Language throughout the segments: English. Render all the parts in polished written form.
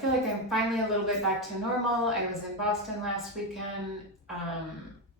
feel like I'm finally a little bit back to normal. I was in Boston last weekend,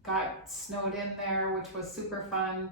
got snowed in there, which was super fun,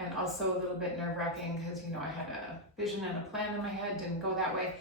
and also a little bit nerve-wracking because, I had a vision and a plan in my head, didn't go that way.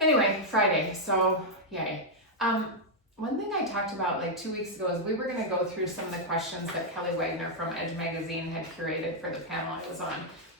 Anyway, Friday, so yay. One thing I talked about like 2 weeks ago is we were going to go through some of the questions that Kelly Wagner from Edge Magazine had curated for the panel I was on,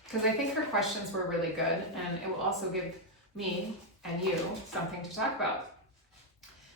because I think her questions were really good, and it will also give me and you something to talk about.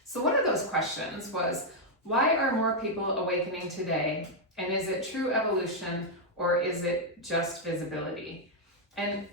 So one of those questions was, why are more people awakening today? And is it true evolution or is it just visibility? And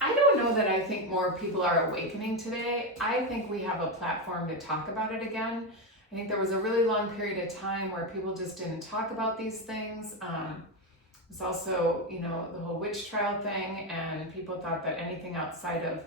I don't know that I think more people are awakening today. I think we have a platform to talk about it again. I think there was a really long period of time where people just didn't talk about these things. There's also, the whole witch trial thing, and people thought that anything outside of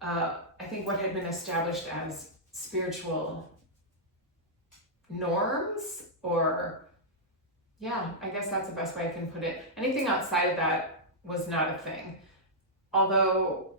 I think what had been established as spiritual norms, or I guess that's the best way I can put it. Anything outside of that was not a thing. Although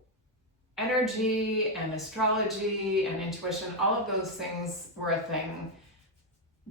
energy and astrology and intuition, all of those things were a thing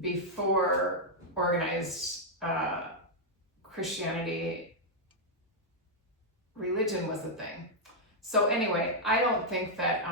before organized Christianity, religion was a thing. So anyway, I don't think that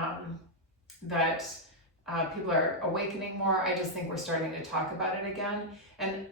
people are awakening more. I just think we're starting to talk about it again. And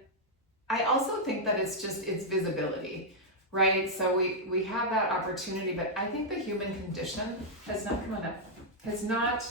I also think that it's visibility, right? So we have that opportunity, but I think the human condition has not,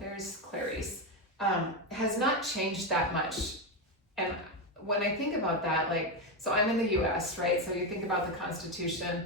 there's Clarice, has not changed that much. And when I think about that, so I'm in the US, right? So you think about the Constitution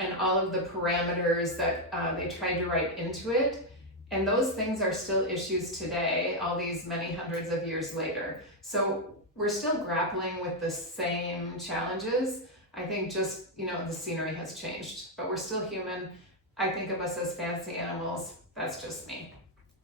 and all of the parameters that they tried to write into it. And those things are still issues today, all these many hundreds of years later. So we're still grappling with the same challenges. I think just, the scenery has changed, but we're still human. I think of us as fancy animals. That's just me.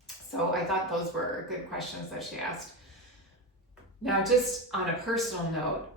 So I thought those were good questions that she asked. Now, just on a personal note,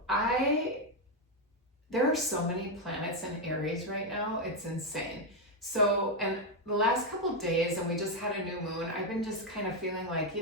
there are so many planets in Aries right now, it's insane. So, and the last couple of days, and we just had a new moon, I've been just kind of feeling like,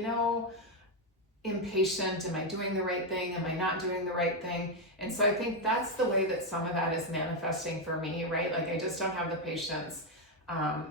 impatient. Am I doing the right thing? Am I not doing the right thing? And so I think that's the way that some of that is manifesting for me, right? Like I just don't have the patience. I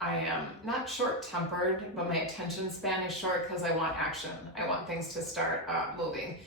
am not short-tempered, but my attention span is short because I want action. I want things to start moving.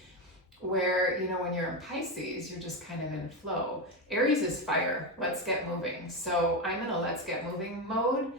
Where, when you're in Pisces, you're just kind of in flow. Aries is fire, let's get moving. So I'm in a let's get moving mode,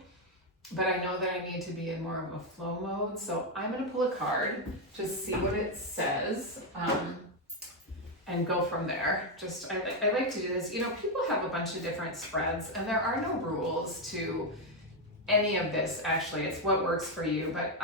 but I know that I need to be in more of a flow mode. So I'm gonna pull a card, just see what it says, and go from there. I like to do this. People have a bunch of different spreads, and there are no rules to any of this, actually. It's what works for you. But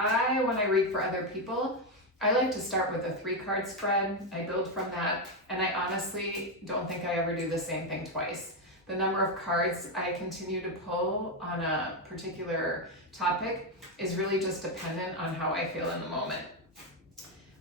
when I read for other people, I like to start with a 3-card spread. I build from that, and I honestly don't think I ever do the same thing twice. The number of cards I continue to pull on a particular topic is really just dependent on how I feel in the moment.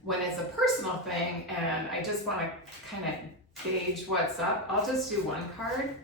When it's a personal thing and I just want to kind of gauge what's up, I'll just do 1 card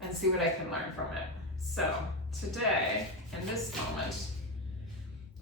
and see what I can learn from it. So today, in this moment,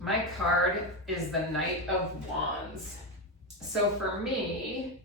my card is the Knight of Wands. So for me,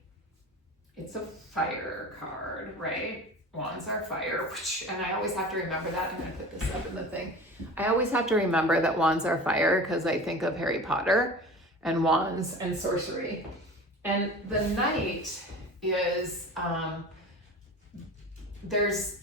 it's a fire card, right? Wands are fire, and I always have to remember that. I'm gonna put this up in the thing. I always have to remember that wands are fire because I think of Harry Potter and wands and sorcery. And the Knight is, there's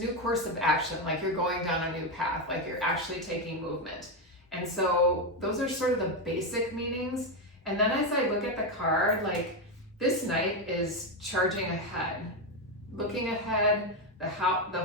new course of action, like you're going down a new path, like you're actually taking movement. And so those are sort of the basic meanings. And then as I look at the card, like this Knight is charging ahead, looking ahead. The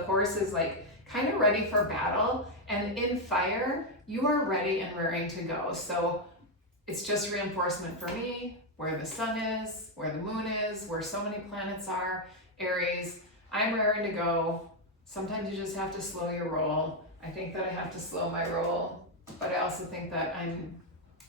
horse is like kind of ready for battle. And in fire, you are ready and raring to go. So it's just reinforcement for me, where the sun is, where the moon is, where so many planets are, Aries. I'm raring to go. Sometimes you just have to slow your roll. I think that I have to slow my roll. But I also think that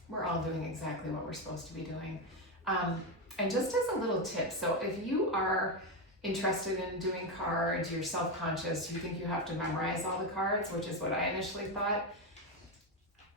we're all doing exactly what we're supposed to be doing. And just as a little tip, so if you are interested in doing cards, you're self-conscious, you think you have to memorize all the cards, which is what I initially thought,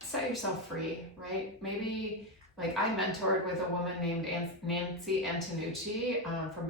set yourself free, right? Maybe like I mentored with a woman named Nancy Antonucci from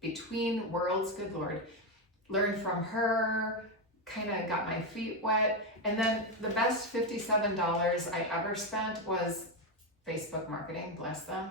Between Worlds, good Lord. Learned from her, kind of got my feet wet. And then the best $57 I ever spent was Facebook marketing, bless them.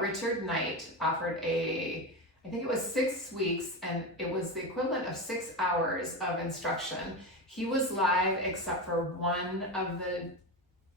Richard Knight offered I think it was 6 weeks, and it was the equivalent of 6 hours of instruction. He was live except for one of the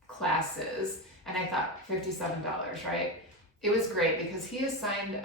classes, and I thought $57, right? It was great because he assigned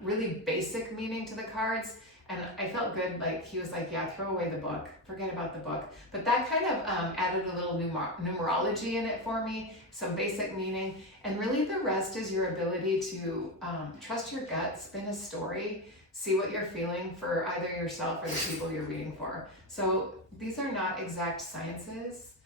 really basic meaning to the cards, and I felt good. Like he was like, yeah, throw away the book, forget about the book. But that kind of added a little numerology in it for me, some basic meaning, and really the rest is your ability to trust your gut, spin a story, see what you're feeling for either yourself or the people you're reading for. So these are not exact sciences.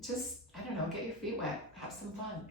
Just, I don't know, get your feet wet, have some fun.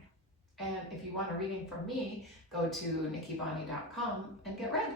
And if you want a reading from me, go to nikkibani.com and get read.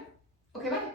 Okay, bye.